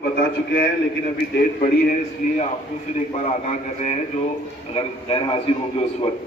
बता चुके हैं, लेकिन अभी डेट बड़ी है, इसलिए आपको फिर एक बार आगाह कर रहे हैं जो अगर गैर हाजिर होंगे उस वक्त।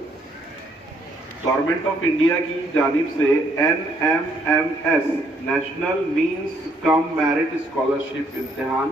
गवर्नमेंट ऑफ इंडिया की जानिब से NMMS national means cum merit scholarship इम्तिहान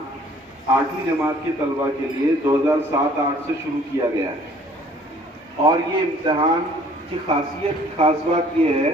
8वीं जमात के तलबा के लिए 2007-8 से शुरू किया गया है। और ये इम्तिहान की खास बात ये है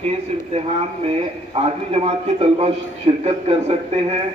कि इस इम्तिहान में 8वीं जमात के तलबा शिरकत कर सकते हैं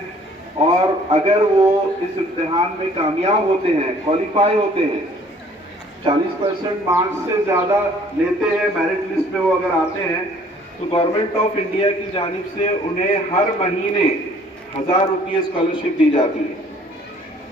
और अगर वो इस इम्तिहान में कामयाब होते हैं, क्वालिफाई होते हैं, 40% मार्क्स से ज़्यादा लेते हैं, मेरिट लिस्ट में वो अगर आते हैं, तो गवर्नमेंट ऑफ इंडिया की जानिब से उन्हें हर महीने 1000 रुपये स्कॉलरशिप दी जाती है।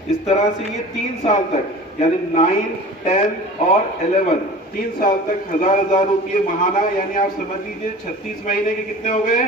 इस तरह से ये 3 साल तक, यानी 9, 10 और 11, 3 साल तक 1000 रुपये महाना, यानी आप समझ लीजिए 36 महीने के कितने हो गए?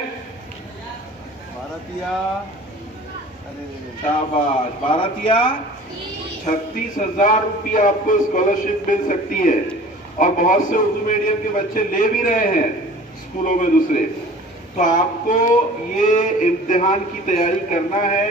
36,000 रुपये आपको स्कॉलरशिप मिल सकती है। और बहुत से उर्दू मीडियम के बच्चे ले भी रहे हैं स्कूलों में दूसरे। तो आपको ये इम्तिहान की तैयारी करना है।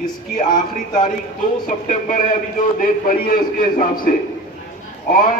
इसकी आखिरी तारीख 2 सितंबर है, अभी जो डेट बढ़ी है उसके हिसाब से। और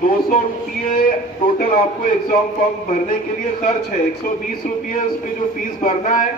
200 रुपये टोटल आपको एग्जाम फॉर्म भरने के लिए खर्च है। 120 रुपये उस पर जो फीस भरना है,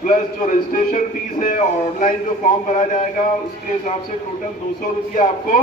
प्लस जो रजिस्ट्रेशन फीस है और ऑनलाइन जो फॉर्म भरा जाएगा उसके हिसाब से टोटल 200 रुपये आपको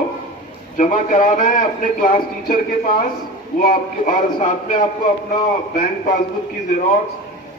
जमा कराना है अपने क्लास टीचर के पास। वो आपके, और साथ में आपको अपना बैंक पासबुक की जेरोक्स,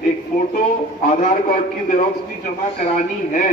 एक फोटो, आधार कार्ड की जेरोक्स भी जमा करानी है।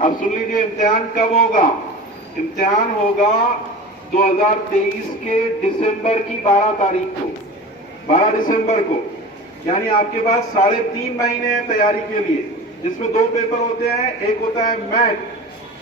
अब सुन लीजिए, इम्तिहान कब होगा? इम्तिहान होगा 2023 के दिसंबर की 12 तारीख को, 12 दिसंबर को। यानी आपके पास 3.5 महीने हैं तैयारी के लिए, जिसमें 2 पेपर होते हैं। एक होता है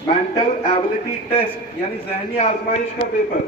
मेंटल एबिलिटी टेस्ट, यानी जहनी आजमाइश का पेपर,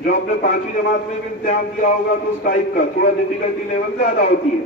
जो आपने 5वीं जमात में भी इम्तिहान दिया होगा, तो उस टाइप का थोड़ा डिफिकल्टी लेवल ज्यादा होती है।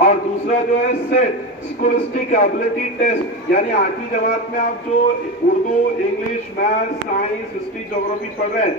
और दूसरा जो है सेट स्कॉलस्टिक एबिलिटी टेस्ट, यानी 8वीं जमात में आप जो Urdu, English, math, science, history, geography पढ़ रहे हैं,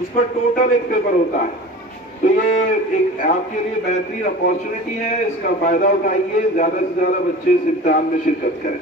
उस पर टोटल एक पेपर होता है। तो ये एक आपके लिए बेहतरीन अपॉर्चुनिटी है, इसका फायदा उठाइए, ज्यादा से ज्यादा बच्चे इस इम्तिहान में शिरकत करें।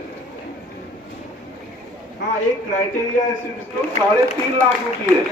हाँ, एक क्राइटेरिया है सिर्फ इसको, 3.5 लाख रुपये,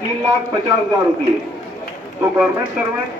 3,50,000 रुपये। तो गवर्नमेंट सर्वेंट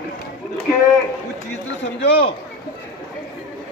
उनके कुछ चीज तो समझो,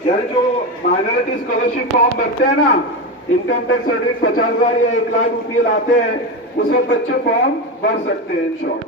यानी जो माइनॉरिटी स्कॉलरशिप फॉर्म भरते हैं ना, इनकम टैक्स सर्टिफिकेट 50,000 या 1 लाख रुपये लाते हैं, वो सब बच्चे फॉर्म भर सकते हैं इन शॉर्ट।